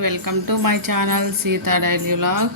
Welcome to my channel Sita daily vlog.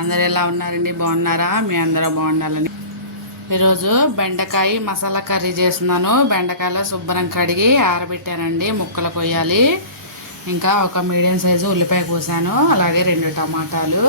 అందరు ఎలా ఉన్నారండి? బాగున్నారా? మీ అందరూ బాగుండాలని. ఈరోజు బెండకాయ మసాలా కర్రీ చేస్తున్నాను. బెండకాయలు శుభ్రం కడిగి ఆరబెట్టానండి, ముక్కలు కొయ్యాలి. ఇంకా ఒక మీడియం సైజు ఉల్లిపాయ కోసాను, అలాగే 2 టమాటాలు.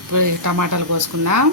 ఇప్పుడు టమాటాలు కోసుకుందాం.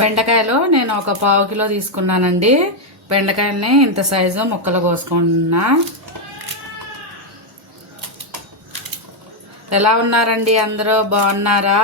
బెండకాయలు నేను ఒక 1/2 కిలో తీసుకున్నానండి. బెండకాయలని ఇంత సైజు ముక్కలు కోసుకుంటున్నా. ఎలా ఉన్నారండి? అందరూ బాగున్నారా?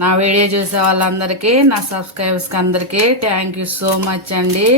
నా వీడియో చూసే వాళ్ళందరికీ, నా సబ్స్క్రైబర్స్కి అందరికీ థ్యాంక్ యూ సో మచ్ అండి.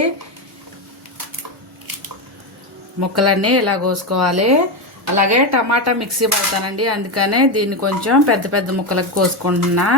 ముక్కలన్నీ ఇలా కోసుకోవాలి. అలాగే టమాటా మిక్సీ పడతానండి, అందుకనే దీన్ని కొంచెం పెద్ద పెద్ద ముక్కలకు కోసుకుంటున్నా.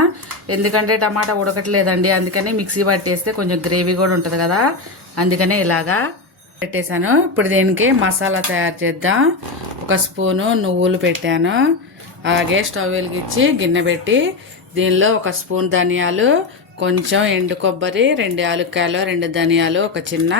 ఎందుకంటే టమాటా ఉడకట్లేదండి, అందుకని మిక్సీ పట్టేస్తే కొంచెం గ్రేవీ కూడా ఉంటుంది కదా, అందుకనే ఇలాగా పెట్టేశాను. ఇప్పుడు దీనికి మసాలా తయారు చేద్దాం. 1 స్పూను నువ్వులు పెట్టాను. అలాగే స్టవ్ వెలిగించి గిన్నె పెట్టి దీనిలో 1 స్పూన్ ధనియాలు, కొంచెం ఎండు కొబ్బరి, 2 యాలక్కాయలు, 2 ధనియాలు, ఒక చిన్న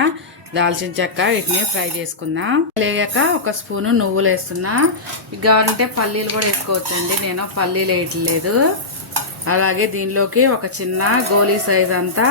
దాల్చిన చెక్క, వీటిని ఫ్రై చేసుకుందాం. లేక 1 స్పూను నువ్వులు వేస్తున్నా. కావాలంటే పల్లీలు కూడా వేసుకోవచ్చండి, నేను పల్లీలు వేయట్లేదు. అలాగే దీనిలోకి ఒక చిన్న గోలీ సైజ్ అంతా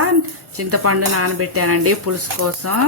చింతపండు నానబెట్టానండి పులుసు కోసం.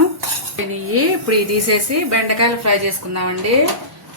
ఇప్పుడు ఇది తీసేసి బెండకాయలు ఫ్రై చేసుకుందామండి.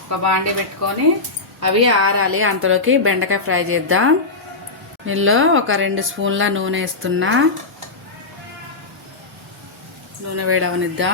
ఒక బాండి పెట్టుకొని అవి ఆరాలి, అంతలోకి బెండకాయ ఫ్రై చేద్దాం. దీనిలో ఒక 2 స్పూన్ల నూనె వేస్తున్నా. నూనె వేడవనిద్దాం.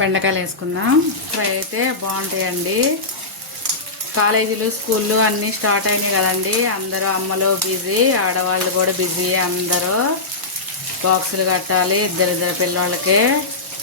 బెండకాయలు వేసుకుందాం. ఫ్రై అయితే బాగుంటాయండి. కాలేజీలు, స్కూళ్ళు అన్నీ స్టార్ట్ అయినాయి కదండి. అందరూ అమ్మలు బిజీ, ఆడవాళ్ళు కూడా బిజీ. అందరూ బాక్సులు కట్టాలి, ఇద్దరు పిల్లలకి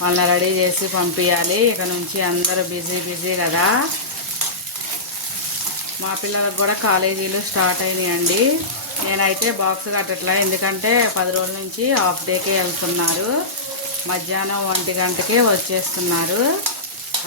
వాళ్ళని రెడీ చేసి పంపించాలి. ఇక నుంచి అందరూ బిజీ కదా. మా పిల్లలకు కూడా కాలేజీలు స్టార్ట్ అయినాయండి. నేనైతే బాక్స్ కట్టట్లా, ఎందుకంటే 10 రోజుల నుంచి హాఫ్ డేకే వెళ్తున్నారు. మధ్యాహ్నం 1 గంటకే వచ్చేస్తున్నారు.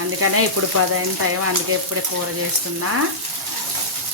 అందుకనే ఇప్పుడు 10 అయిన టైం, అందుకే ఇప్పుడే కూర చేస్తున్నా.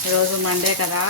ఈరోజు మండే కదా.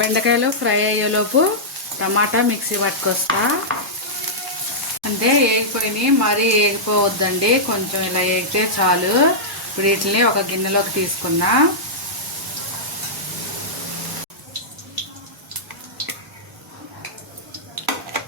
బెండకాయలు ఫ్రై అయ్యేలోపు టమాటా మిక్సీ పట్టుకొస్తా. అంటే ఏగిపోయినాయి, మరీ ఏగిపోవద్దండి, కొంచెం ఇలా ఏగితే చాలు. ఇప్పుడు వీటిని ఒక గిన్నెలోకి తీసుకున్నా.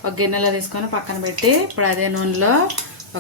ఒక గిన్నెలో తీసుకొని పక్కన పెట్టి ఇప్పుడు అదే నూనెలో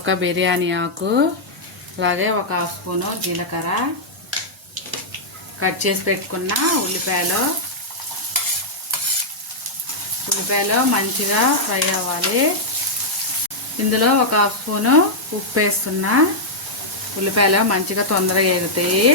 ఒక బిర్యానీ ఆకు, అలాగే ఒక 1/2 స్పూను జీలకర్ర, కట్ చేసి పెట్టుకున్న ఉల్లిపాయలు మంచిగా ఫ్రై అవ్వాలి. ఇందులో ఒక 1/2 స్పూను ఉప్పు వేస్తున్నా. ఉల్లిపాయలు మంచిగా తొందరగా ఎగుతాయి.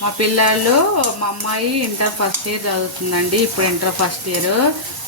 మా పిల్లలు, మా అమ్మాయి ఇంటర్ ఫస్ట్ ఇయర్ చదువుతుందండి. ఇప్పుడు ఇంటర్ ఫస్ట్ ఇయర్.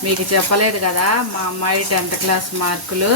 మీకు చెప్పలేదు కదా, మా అమ్మాయి 10th క్లాస్ మార్కులు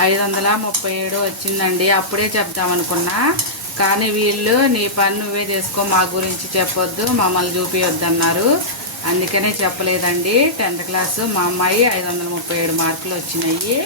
537 వచ్చిందండి. అప్పుడే చెప్దామనుకున్నా, కానీ వీళ్ళు నీ పని నువ్వే చేసుకో, మా గురించి చెప్పొద్దు, మమ్మల్ని చూపించొద్దు అన్నారు. అందుకనే చెప్పలేదండి. 10th క్లాసు మా అమ్మాయి 537 మార్కులు వచ్చినాయి.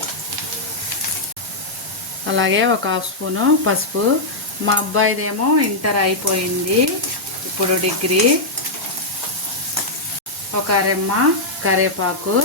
అలాగే ఒక 1/2 స్పూను పసుపు. మా అబ్బాయిదేమో ఇంటర్ అయిపోయింది, ఇప్పుడు డిగ్రీ. ఒక రెమ్మ కరివేపాకు.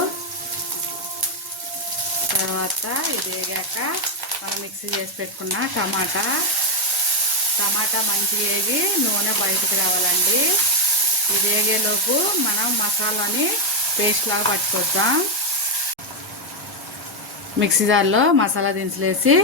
తర్వాత ఇది వేగాక మనం మిక్సీ చేసి పెట్టుకున్న టమాటా మంచిగా వేగి నూనె బయటకు రావాలండి. ఇది వేగేలోపు మనం మసాలాని పేస్ట్ లాగా పట్టుకొద్దాం. మిక్సీ జార్లో మసాలా దినుసులు వేసి,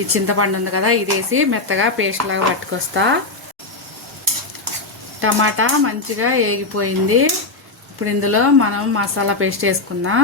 ఈ చింతపండు ఉంది కదా, ఇది వేసి మెత్తగా పేస్ట్ లాగా పట్టుకొస్తా. టమాటా మంచిగా వేగిపోయింది. ఇప్పుడు ఇందులో మనం మసాలా పేస్ట్ వేసుకుందాం.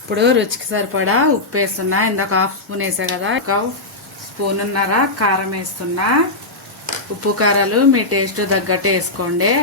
ఇప్పుడు రుచికి సరిపడా ఉప్పు వేస్తున్నా. ఇందాక 1/2 స్పూన్ వేసా కదా, 1 స్పూనున్నర కారం వేస్తున్నా. ఉప్పు కారాలు మీ టేస్ట్ తగ్గట్టు వేసుకోండి.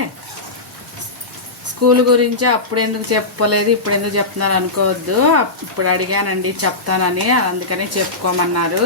స్కూల్ గురించి అప్పుడు ఎందుకు చెప్పలేదు, ఇప్పుడు ఎందుకు చెప్తున్నారు అనుకోవద్దు. ఇప్పుడు అడిగానండి చెప్తానని, అందుకనే చెప్పుకోమన్నారు,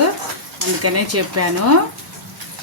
అందుకనే చెప్పాను.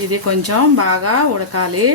ఇది కొంచెం బాగా ఉడకాలి.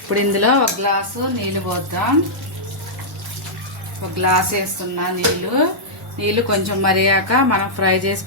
ఇప్పుడు ఇందులో 1 గ్లాసు నీళ్ళు పోద్దాం. 1 గ్లాస్ వేస్తున్నా నీళ్ళు కొంచెం మరిగాక మనం ఫ్రై చేసి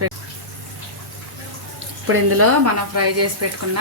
ఇప్పుడు ఇందులో మనం ఫ్రై చేసి పెట్టుకున్న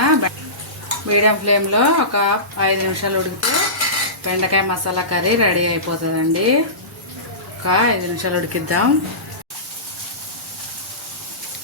మీడియం ఫ్లేమ్లో ఒక 5 నిమిషాలు ఉడికితే బెండకాయ మసాలా కర్రీ రెడీ అయిపోతుందండి. ఒక 5 నిమిషాలు ఉడికిద్దాం.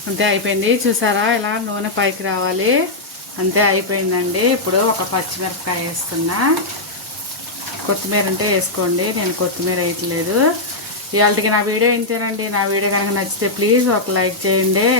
అంతే అయిపోయింది. చూసారా ఇలా నూనె పైకి రావాలి. అంతే అయిపోయిందండి. ఇప్పుడు ఒక పచ్చిమిరపకాయ వేస్తున్నా. కొత్తిమీర ఉంటే వేసుకోండి, నేను కొత్తిమీర వేయట్లేదు. ఇవాళకి నా వీడియో ఇంతేనండి. నా వీడియో కనుక నచ్చితే ప్లీజ్ ఒక లైక్ చేయండి,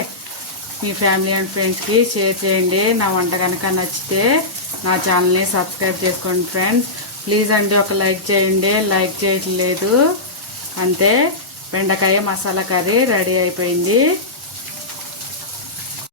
మీ ఫ్యామిలీ అండ్ ఫ్రెండ్స్కి షేర్ చేయండి. నా వంట కనుక నచ్చితే నా ఛానల్ని సబ్స్క్రైబ్ చేసుకోండి ఫ్రెండ్స్. ప్లీజ్ అండి ఒక లైక్ చేయండి. లైక్ చేయట్లేదు. అంతే, బెండకాయ మసాలా కర్రీ రెడీ అయిపోయింది.